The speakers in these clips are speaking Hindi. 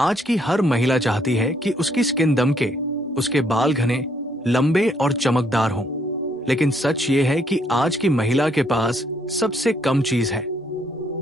आज की हर महिला चाहती है कि उसकी स्किन दमके, उसके बाल घने, लंबे और चमकदार हों। लेकिन सच ये है कि आज की महिला के पास सबसे कम चीज है,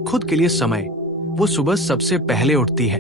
खुद के लिए समय। वो सुबह सबसे पहले उठती है,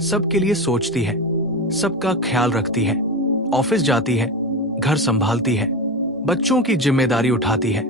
सबके लिए सोचती है, सबका ख्याल रखती है, ऑफिस जाती है, घर संभालती है, बच्चों की जिम्मेदारी उठाती है,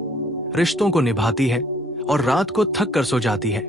रिश्तों को निभाती है और रात को थक कर सो जाती है।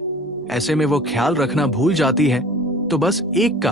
ऐसे में वो ख्याल रखना भूल जाती है तो बस एक का,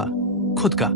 खुद का।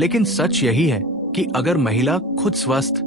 लेकिन सच यही है कि अगर महिला खुद स्वस्थ,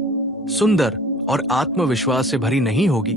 सुंदर और आत्मविश्वास से भरी नहीं होगी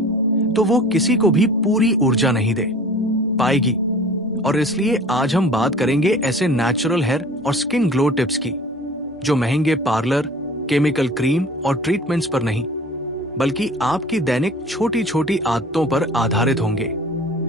तो वो किसी को भी पूरी ऊर्जा नहीं दे पाएगी। और इसलिए आज हम बात करेंगे ऐसे नेचुरल हेयर और स्किन ग्लो टिप्स की, जो महंगे पार्लर, केमिकल क्रीम और ट्रीटमेंट्स पर नहीं, बल्कि आपकी दैनिक छोटी छोटी आदतों पर आधारित होंगे,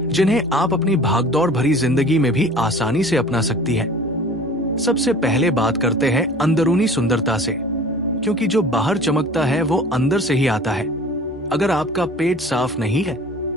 जिन्हें आप अपनी भागदौड़ भरी जिंदगी में भी आसानी से अपना सकती हैं। सबसे पहले बात करते हैं अंदरूनी सुंदरता से, क्योंकि जो बाहर चमकता है वो अंदर से ही आता है। अगर आपका पेट साफ नहीं है,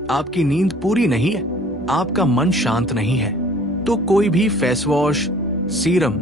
आपकी नींद पूरी नहीं है, आपका मन शांत नहीं है, तो कोई भी फेस वॉश, सीरम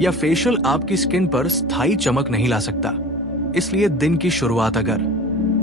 या फेशियल आपकी स्किन पर स्थायी चमक नहीं ला सकता। इसलिए दिन की शुरुआत अगर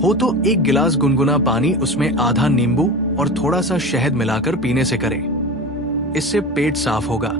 हो तो एक गिलास गुनगुना पानी, उसमें आधा नींबू और थोड़ा सा शहद मिलाकर पीने से करें। इससे पेट साफ होगा,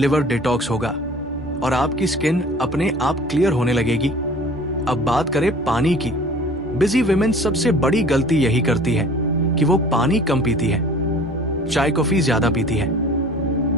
लिवर डिटॉक्स होगा और आपकी स्किन अपने आप क्लियर होने लगेगी। अब बात करें पानी की। बिजी विमेन सबसे बड़ी गलती यही करती है कि वो पानी कम पीती है, चाय कॉफी ज्यादा पीती है,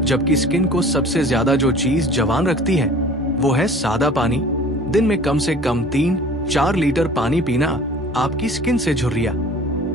जबकि स्किन को सबसे ज्यादा जो चीज जवान रखती है वो है सादा पानी। दिन में कम से कम 3-4 लीटर पानी पीना आपकी स्किन से झुर्रियां,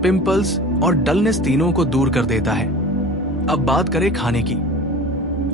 पिंपल्स और डलनेस तीनों को दूर कर देता है। अब बात करें खाने की।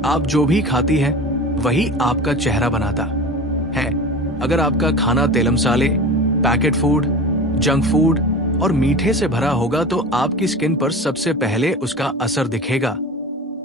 आप जो भी खाती है वही आपका चेहरा बनाता है। अगर आपका खाना तेल मसाले, पैकेट फूड, जंक फूड और मीठे से भरा होगा तो आपकी स्किन पर सबसे पहले उसका असर दिखेगा।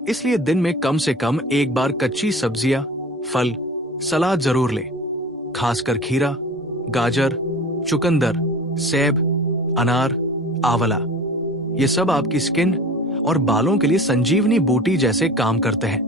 इसलिए दिन में कम से कम एक बार कच्ची सब्जियां, फल, सलाद जरूर ले, खासकर खीरा, गाजर, चुकंदर, सेब, अनार, आंवला। ये सब आपकी स्किन और बालों के लिए संजीवनी बूटी जैसे काम करते हैं।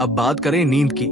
अब बात करें नींद की।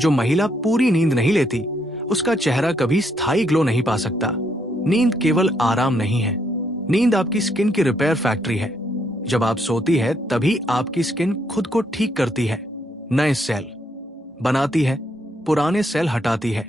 जो महिला पूरी नींद नहीं लेती उसका चेहरा कभी स्थायी ग्लो नहीं पा सकता। नींद केवल आराम नहीं है, नींद आपकी स्किन की रिपेयर फैक्ट्री है। जब आप सोती है तभी आपकी स्किन खुद को ठीक करती है, नए सेल बनाती है, पुराने सेल हटाती है।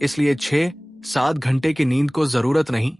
इसलिए 6-7 घंटे की नींद को जरूरत नहीं,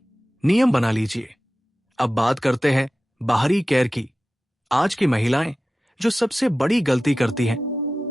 नियम बना लीजिए। अब बात करते हैं बाहरी केयर की। आज की महिलाएं जो सबसे बड़ी गलती करती हैं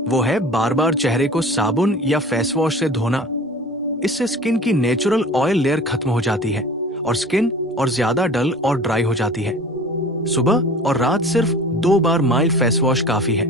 वो है बार बार चेहरे को साबुन या फेस वॉश से धोना। इससे स्किन की नेचुरल ऑयल लेयर खत्म हो जाती है और स्किन और ज्यादा डल और ड्राई हो जाती है। सुबह और रात सिर्फ 2 बार माइल्ड फेस वॉश काफी है।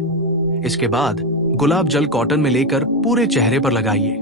इसके बाद गुलाब जल कॉटन में लेकर पूरे चेहरे पर लगाइए।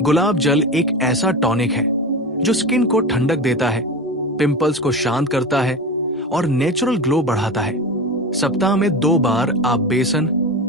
गुलाब जल एक ऐसा टॉनिक है जो स्किन को ठंडक देता है, पिंपल्स को शांत करता है और नेचुरल ग्लो बढ़ाता है। सप्ताह में 2 बार आप बेसन,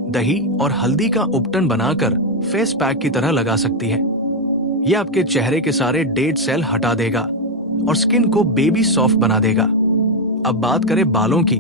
दही और हल्दी का उपटन बनाकर फेस पैक की तरह लगा सकती है। यह आपके चेहरे के सारे डेड सेल हटा देगा और स्किन को बेबी सॉफ्ट बना देगा। अब बात करें बालों की।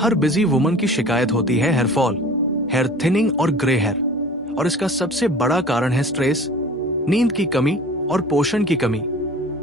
हर बिजी वुमन की शिकायत होती है हेयर फॉल, हेयर थिनिंग और ग्रे हेयर, और इसका सबसे बड़ा कारण है स्ट्रेस, नींद की कमी और पोषण की कमी।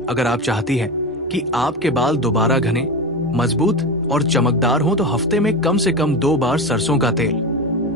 अगर आप चाहती है कि आपके बाल दोबारा घने, मजबूत और चमकदार हो तो हफ्ते में कम से कम 2 बार सरसों का तेल,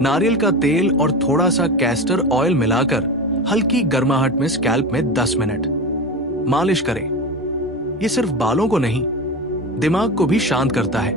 नारियल का तेल और थोड़ा सा कैस्टर ऑयल मिलाकर हल्की गर्माहट में स्कैल्प में 10 मिनट मालिश करें। ये सिर्फ बालों को नहीं, दिमाग को भी शांत करता है।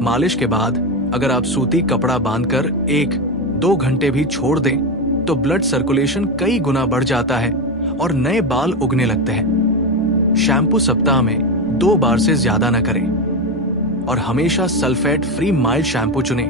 मालिश के बाद अगर आप सूती कपड़ा बांधकर 1-2 घंटे भी छोड़ दें तो ब्लड सर्कुलेशन कई गुना बढ़ जाता है और नए बाल उगने लगते हैं। शैम्पू सप्ताह में 2 बार से ज्यादा न करें और हमेशा सल्फेट फ्री माइल्ड शैम्पू चुनें।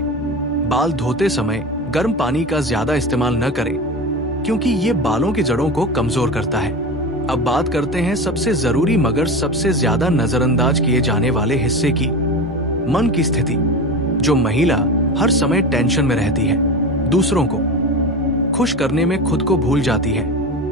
बाल धोते समय गर्म पानी का ज्यादा इस्तेमाल न करें क्योंकि ये बालों की जड़ों को कमजोर करता है। अब बात करते हैं सबसे जरूरी मगर सबसे ज्यादा नजरअंदाज किए जाने वाले हिस्से की, मन की स्थिति। जो महिला हर समय टेंशन में रहती है, दूसरों को खुश करने में खुद को भूल जाती है,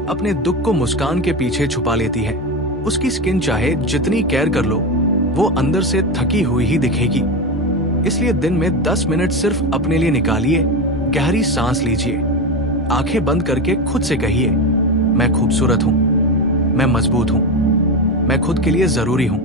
अपने दुख को मुस्कान के पीछे छुपा लेती है, उसकी स्किन चाहे जितनी केयर कर लो वो अंदर से थकी हुई ही दिखेगी। इसलिए दिन में 10 मिनट सिर्फ अपने लिए निकालिए, गहरी सांस लीजिए, आंखें बंद करके खुद से कहिए, मैं खूबसूरत हूं, मैं मजबूत हूं, मैं खुद के लिए जरूरी हूं।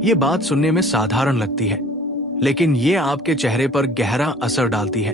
ये बात सुनने में साधारण लगती है, लेकिन ये आपके चेहरे पर गहरा असर डालती है।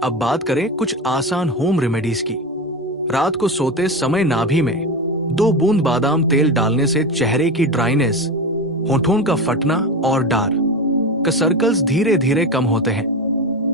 अब बात करें कुछ आसान होम रेमेडीज की। रात को सोते समय नाभि में 2 बूंद बादाम तेल डालने से चेहरे की ड्राइनेस, होठों का फटना और डार्क सर्कल्स धीरे धीरे कम होते हैं।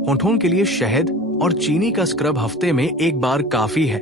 होठों के लिए शहद और चीनी का स्क्रब हफ्ते में 1 बार काफी है।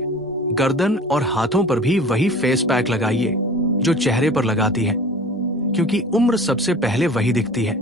गर्दन और हाथों पर भी वही फेस पैक लगाइए जो चेहरे पर लगाती है, क्योंकि उम्र सबसे पहले वही दिखती है।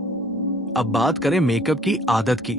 अब बात करें मेकअप की आदत की।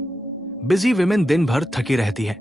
बिजी विमेन दिन भर थकी रहती है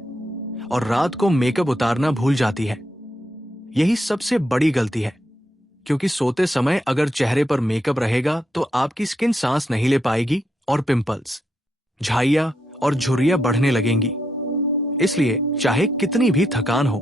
और रात को मेकअप उतारना भूल जाती है। यही सबसे बड़ी गलती है, क्योंकि सोते समय अगर चेहरे पर मेकअप रहेगा तो आपकी स्किन सांस नहीं ले पाएगी और पिंपल्स, झाइयां और झुर्रियां बढ़ने लगेंगी। इसलिए चाहे कितनी भी थकान हो,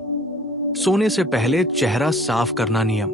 सोने से पहले चेहरा साफ करना नियम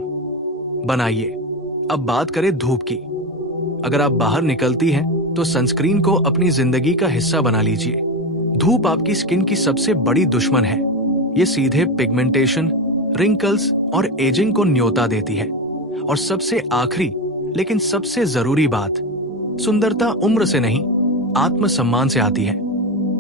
बनाइए। अब बात करें धूप की। अगर आप बाहर निकलती हैं तो सनस्क्रीन को अपनी जिंदगी का हिस्सा बना लीजिए। धूप आपकी स्किन की सबसे बड़ी दुश्मन है। ये सीधे पिगमेंटेशन, रिंकल्स और एजिंग को न्योता देती है। और सबसे आखिरी लेकिन सबसे जरूरी बात, सुंदरता उम्र से नहीं, आत्मसम्मान से आती है।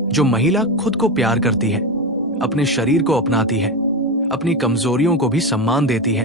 जो महिला खुद को प्यार करती है, अपने शरीर को अपनाती है, अपनी कमजोरियों को भी सम्मान देती है,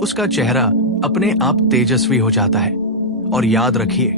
उसका चेहरा अपने आप तेजस्वी हो जाता है। और याद रखिए,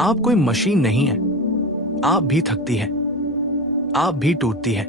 आप कोई मशीन नहीं है। आप भी थकती हैं, आप भी टूटती हैं,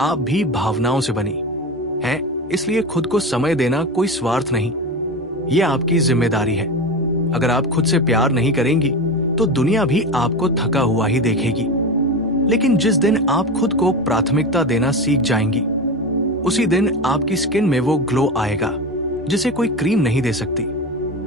आप भी भावनाओं से बनी हैं। इसलिए खुद को समय देना कोई स्वार्थ नहीं, यह आपकी जिम्मेदारी है। अगर आप खुद से प्यार नहीं करेंगी तो दुनिया भी आपको थका हुआ ही देखेगी। लेकिन जिस दिन आप खुद को प्राथमिकता देना सीख जाएंगी, उसी दिन आपकी स्किन में वो ग्लो आएगा जिसे कोई क्रीम नहीं दे सकती,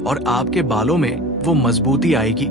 और आपके बालों में वो मजबूती आएगी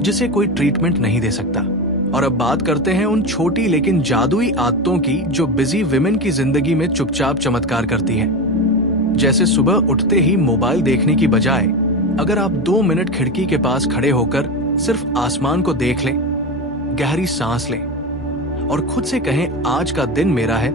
जिसे कोई ट्रीटमेंट नहीं दे सकता। और अब बात करते हैं उन छोटी लेकिन जादुई आदतों की जो बिजी विमेन की जिंदगी में चुपचाप चमत्कार करती हैं। जैसे सुबह उठते ही मोबाइल देखने की बजाय अगर आप 2 मिनट खिड़की के पास खड़े होकर सिर्फ आसमान को देख लें, गहरी सांस लें और खुद से कहें आज का दिन मेरा है,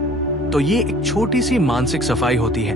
तो ये एक छोटी सी मानसिक सफाई होती है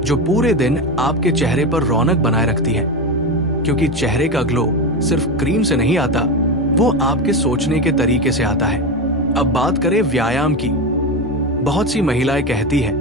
जो पूरे दिन आपके चेहरे पर रौनक बनाए रखती है। क्योंकि चेहरे का ग्लो सिर्फ क्रीम से नहीं आता, वो आपके सोचने के तरीके से आता है। अब बात करें व्यायाम की। बहुत सी महिलाएं कहती है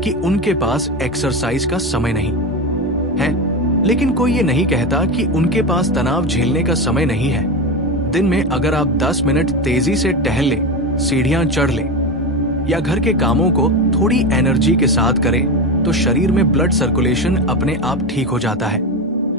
कि उनके पास एक्सरसाइज का समय नहीं है, लेकिन कोई ये नहीं कहता कि उनके पास तनाव झेलने का समय नहीं है। दिन में अगर आप 10 मिनट तेजी से टहल लें, सीढ़ियां चढ़ लें या घर के कामों को थोड़ी एनर्जी के साथ करें, तो शरीर में ब्लड सर्कुलेशन अपने आप ठीक हो जाता है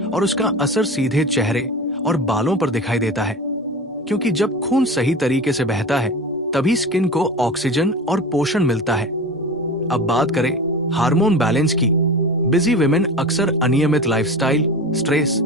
और उसका असर सीधे चेहरे और बालों पर दिखाई देता है। क्योंकि जब खून सही तरीके से बहता है, तभी स्किन को ऑक्सीजन और पोषण मिलता है। अब बात करें हार्मोन बैलेंस की। बिजी विमेन अक्सर अनियमित लाइफस्टाइल, स्ट्रेस,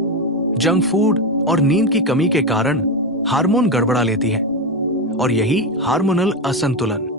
जंक फूड और नींद की कमी के कारण हार्मोन गड़बड़ा लेती है, और यही हार्मोनल असंतुलन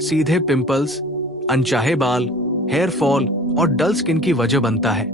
सीधे पिंपल्स, अनचाहे बाल, हेयर फॉल और डल स्किन की वजह बनता है।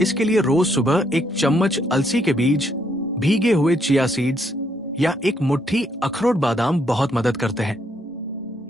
इसके लिए रोज सुबह 1 चम्मच अलसी के बीज, भीगे हुए चिया सीड्स या 1 मुट्ठी अखरोट बादाम बहुत मदद करते हैं।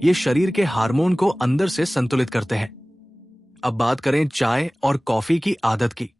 ये शरीर के हार्मोन को अंदर से संतुलित करते हैं। अब बात करें चाय और कॉफी की आदत की।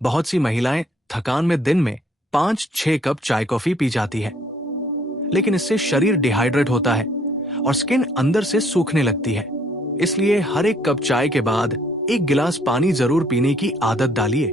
बहुत सी महिलाएं थकान में दिन में 5-6 कप चाय कॉफी पी जाती है, लेकिन इससे शरीर डिहाइड्रेट होता है और स्किन अंदर से सूखने लगती है। इसलिए हर 1 कप चाय के बाद 1 गिलास पानी जरूर पीने की आदत डालिए।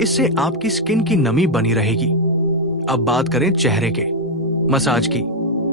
इससे आपकी स्किन की नमी बनी रहेगी। अब बात करें चेहरे के मसाज की।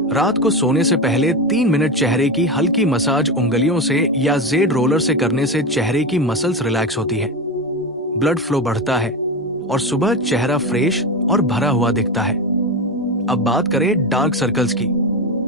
रात को सोने से पहले 3 मिनट चेहरे की हल्की मसाज उंगलियों से या जेड रोलर से करने से चेहरे की मसल्स रिलैक्स होती है, ब्लड फ्लो बढ़ता है और सुबह चेहरा फ्रेश और भरा हुआ दिखता है। अब बात करें डार्क सर्कल्स की,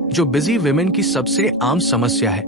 जो बिजी विमेन की सबसे आम समस्या है।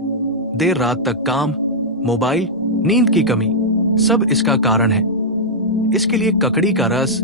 देर रात तक काम, मोबाइल, नींद की कमी, सब इसका कारण है। इसके लिए ककड़ी का रस,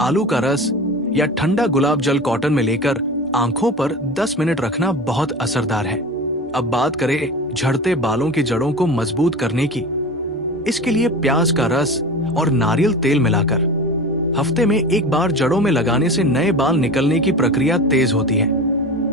आलू का रस या ठंडा गुलाब जल कॉटन में लेकर आंखों पर 10 मिनट रखना बहुत असरदार है। अब बात करें झड़ते बालों की जड़ों को मजबूत करने की। इसके लिए प्याज का रस और नारियल तेल मिलाकर हफ्ते में 1 बार जड़ों में लगाने से नए बाल निकलने की प्रक्रिया तेज होती है।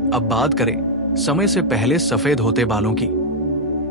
अब बात करें समय से पहले सफेद होते बालों की।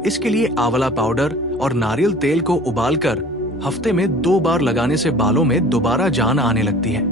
इसके लिए आंवला पाउडर और नारियल तेल को उबालकर हफ्ते में 2 बार लगाने से बालों में दोबारा जान आने लगती है।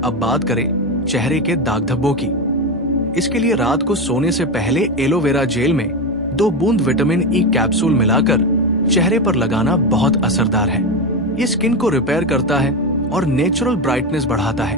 अब बात करें चेहरे के दाग धब्बों की। इसके लिए रात को सोने से पहले एलोवेरा जेल में 2 बूंद विटामिन ई कैप्सूल मिलाकर चेहरे पर लगाना बहुत असरदार है। ये स्किन को रिपेयर करता है और नेचुरल ब्राइटनेस बढ़ाता है।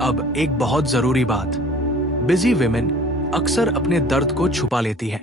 अब एक बहुत जरूरी बात, बिजी विमेन अक्सर अपने दर्द को छुपा लेती है,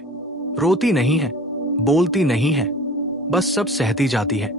रोती नहीं है, बोलती नहीं है, बस सब सहती जाती है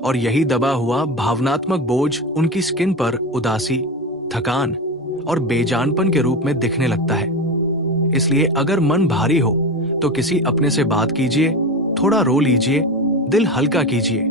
और यही दबा हुआ भावनात्मक बोझ उनकी स्किन पर उदासी, थकान और बेजानपन के रूप में दिखने लगता है। इसलिए अगर मन भारी हो तो किसी अपने से बात कीजिए, थोड़ा रो लीजिए, दिल हल्का कीजिए,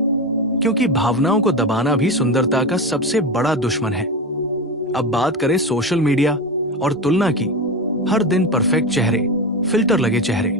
क्योंकि भावनाओं को दबाना भी सुंदरता का सबसे बड़ा दुश्मन है। अब बात करें सोशल मीडिया और तुलना की। हर दिन परफेक्ट चेहरे, फिल्टर लगे चेहरे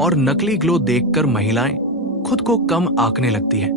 और नकली ग्लो देखकर महिलाएं खुद को कम आंकने लगती हैं।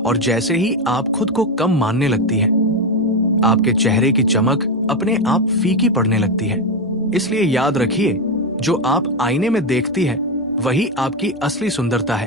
और जैसे ही आप खुद को कम मानने लगती हैं, आपके चेहरे की चमक अपने आप फीकी पड़ने लगती है। इसलिए याद रखिए, जो आप आईने में देखती हैं वही आपकी असली सुंदरता है।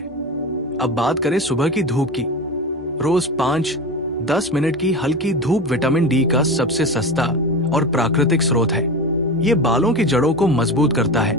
अब बात करें सुबह की धूप की। रोज 5-10 मिनट की हल्की धूप विटामिन डी का सबसे सस्ता और प्राकृतिक स्रोत है। ये बालों की जड़ों को मजबूत करता है,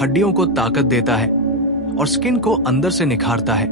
हड्डियों को ताकत देता है और स्किन को अंदर से निखारता है।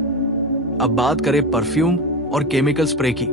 अब बात करें परफ्यूम और केमिकल स्प्रे की।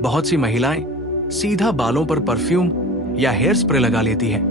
बहुत सी महिलाएं सीधा बालों पर परफ्यूम या हेयर स्प्रे लगा लेती है,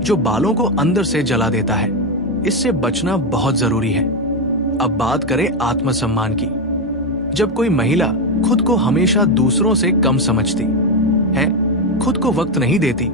जो बालों को अंदर से जला देता है। इससे बचना बहुत जरूरी है। अब बात करें आत्मसम्मान की। जब कोई महिला खुद को हमेशा दूसरों से कम समझती है, खुद को वक्त नहीं देती,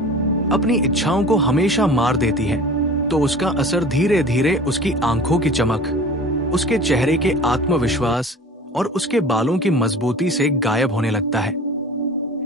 अपनी इच्छाओं को हमेशा मार देती है, तो उसका असर धीरे धीरे उसकी आंखों की चमक, उसके चेहरे के आत्मविश्वास और उसके बालों की मजबूती से गायब होने लगता है।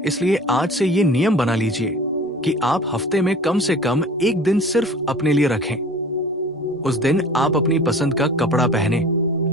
इसलिए आज से ये नियम बना लीजिए कि आप हफ्ते में कम से कम 1 दिन सिर्फ अपने लिए रखें। उस दिन आप अपनी पसंद का कपड़ा पहने,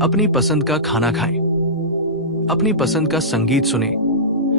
अपनी पसंद का खाना खाएं, अपनी पसंद का संगीत सुने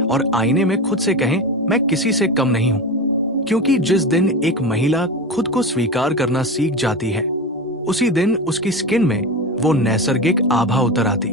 और आईने में खुद से कहें, मैं किसी से कम नहीं हूं। क्योंकि जिस दिन एक महिला खुद को स्वीकार करना सीख जाती है, उसी दिन उसकी स्किन में वो नैसर्गिक आभा उतर आती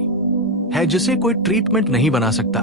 है जिसे कोई ट्रीटमेंट नहीं बना सकता।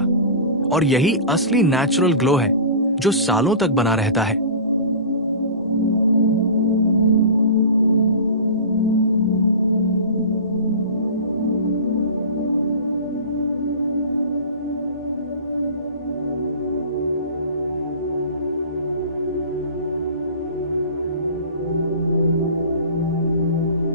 और यही असली नेचुरल ग्लो है जो सालों तक बना रहता है।